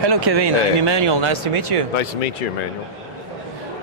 Hello, Kevin. Hey. I'm Emmanuel. Nice to meet you. Nice to meet you, Emmanuel.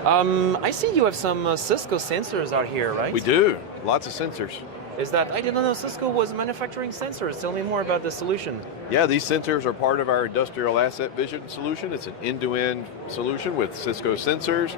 I see you have some Cisco sensors out here, right? We do. Lots of sensors. Is that, I didn't know Cisco was manufacturing sensors. Tell me more about the solution. Yeah, these sensors are part of our Industrial Asset Vision solution. It's an end-to-end solution with Cisco sensors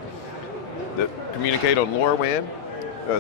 that communicate on LoRaWAN,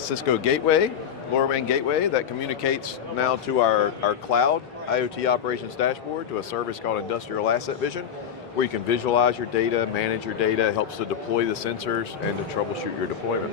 Cisco gateway, LoRaWAN gateway that communicates now to our cloud IoT Operations Dashboard to a service called Industrial Asset Vision, where you can visualize your data, manage your data, helps to deploy the sensors and to troubleshoot your deployment.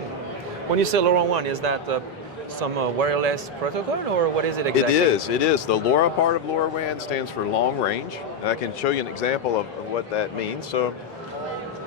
When you say LoRaWAN, is that some wireless protocol, or what is it exactly? It is. The LoRa part of LoRaWAN stands for long range, and I can show you an example of what that means. So,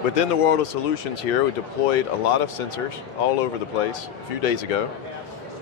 within the world of solutions here, we deployed a lot of sensors all over the place a few days ago.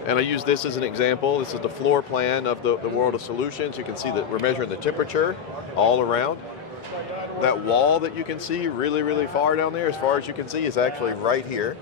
And I use this as an example. This is the floor plan of the world of solutions. You can see that we're measuring the temperature all around. That wall that you can see really, really far down there, as far as you can see, is actually right here.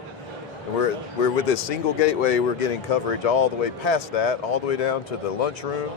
And we're with this single gateway, we're getting coverage all the way past that, all the way down to the lunchroom,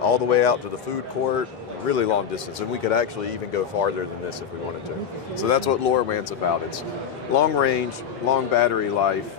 all the way out to the food court, really long distance. And we could actually even go farther than this if we wanted to. So that's what LoRaWAN's about. It's long range, long battery life,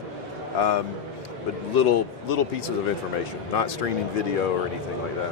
but little pieces of information, not streaming video or anything like that.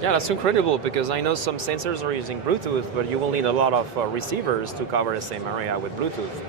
Yeah, that's incredible, because I know some sensors are using Bluetooth, but you will need a lot of receivers to cover the same area with Bluetooth.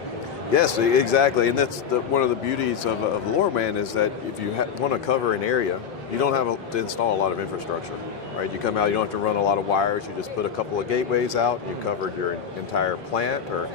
Yes, exactly, and that's one of the beauties of LoRaWAN is that if you want to cover an area, you don't have to install a lot of infrastructure, right? You come out, you don't have to run a lot of wires, you just put a couple of gateways out, and you covered your entire plant or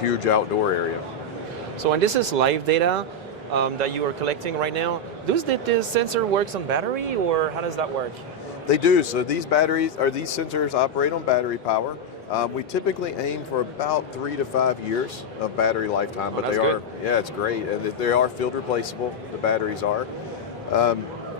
huge outdoor area. So, and this is live data that you are collecting right now. Does the sensor works on battery, or how does that work? They do, so these sensors operate on battery power. We typically aim for about 3 to 5 years of battery lifetime, but it's great, and they are field replaceable, the batteries are.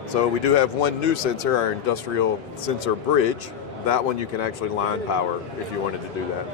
So we do have one new sensor, our industrial sensor bridge. That one you can actually line power if you wanted to do that.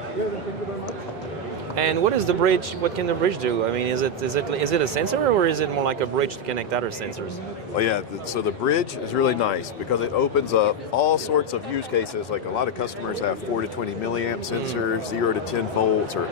And what is the bridge? What can the bridge do? I mean, is it a sensor, or is it more like a bridge to connect other sensors? Oh yeah, so the bridge is really nice because it opens up all sorts of use cases. Like a lot of customers have 4 to 20 milliamp sensors, 0 to 10 volts, or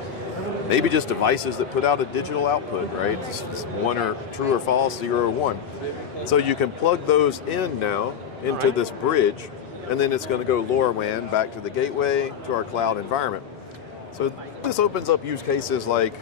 maybe just devices that put out a digital output, right? It's one or true or false, 0 or 1. So you can plug those in now into this bridge, and then it's going to go LoRaWAN back to the gateway to our cloud environment. So this opens up use cases like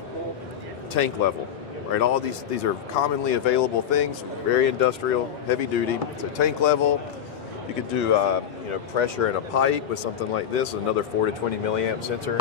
tank level, right? All these are commonly available things, very industrial, heavy duty. So tank level, you could do pressure in a pipe with something like this, another 4 to 20 milliamp sensor.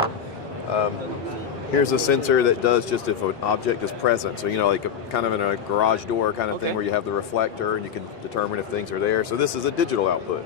Here's a sensor that does just if an object is present. So like kind of in a garage door kind of thing where you have the reflector and you can determine if things are there. So this is a digital output,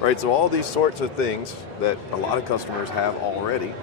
right? So all these sorts of things that a lot of customers have already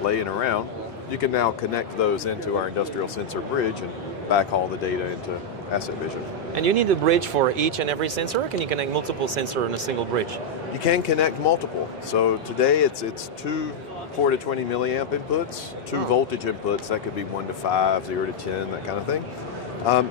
laying around, you can now connect those into our industrial sensor bridge and backhaul the data into Asset Vision. And you need a bridge for each and every sensor, or can you connect multiple sensors in a single bridge? You can connect multiple. So today it's 2 4 to 20 milliamp inputs, 2 voltage inputs, that could be 1 to 5, 0 to 10, that kind of thing,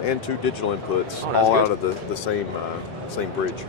and 2 digital inputs, all out of the same bridge.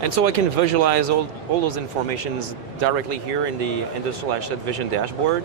And so I can visualize all those informations directly here in the Industrial Asset Vision dashboard?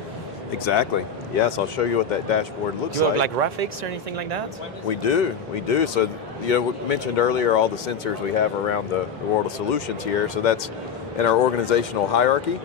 Exactly. Yes, I'll show you what that dashboard looks like. Do you have like graphics or anything like that? We do. So, we mentioned earlier all the sensors we have around the world of solutions here. So that's in our organizational hierarchy.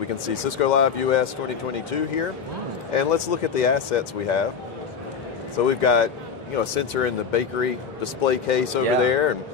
We can see Cisco Live US 2022 here. And let's look at the assets we have. So we've got, a sensor in the bakery display case over there, and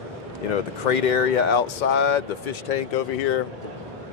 the crate area outside, the fish tank over here.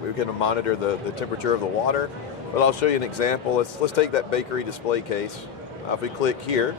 We're going to monitor the temperature of the water. But I'll show you an example. Let's take that bakery display case. If we click here,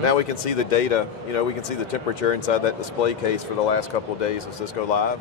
now we can see the data. We can see the temperature inside that display case for the last couple of days of Cisco Live.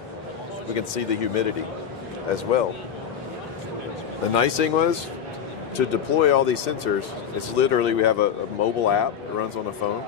We can see the humidity as well. The nice thing was, to deploy all these sensors, it's literally, we have a mobile app that runs on the phone.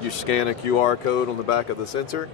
You scan a QR code on the back of the sensor,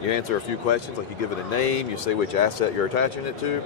you answer a few questions, like you give it a name, you say which asset you're attaching it to,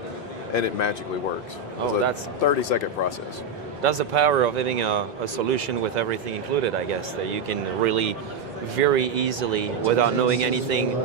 and it magically works. That's a 30-second process. That's the power of having a solution with everything included, I guess, that you can really very easily, without knowing anything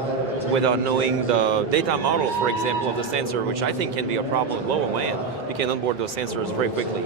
without knowing the data model, for example, of the sensor, which I think can be a problem with lower WAN. You can onboard those sensors very quickly.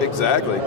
Exactly.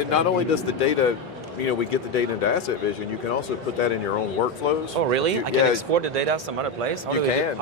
And not only does the data, we get the data into Asset Vision, you can also put that in your own workflows. Oh, really? I can export the data some other place? How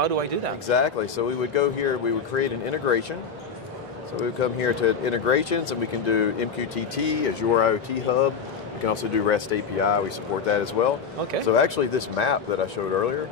do I do that? Exactly. So we would go here, we would create an integration. So we would come here to integrations, and we can do MQTT, Azure IoT Hub. We can also do REST API, we support that as well. Okay. So actually this map that I showed earlier,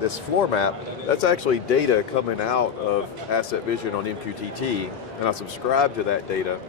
this floor map, that's actually data coming out of Asset Vision on MQTT, and I subscribe to that data,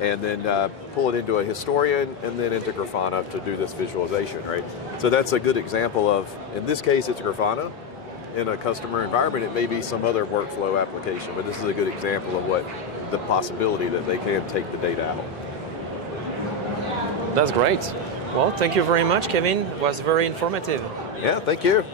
and then pull it into a historian, and then into Grafana to do this visualization, right? So that's a good example of, in this case, it's Grafana. In a customer environment, it may be some other workflow application, but this is a good example of what the possibility that they can take the data out. That's great. Well, thank you very much, Kevin. It was very informative. Yeah, thank you.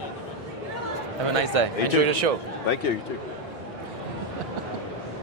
Have a nice day. You Enjoy too. the show. Thank you, you too.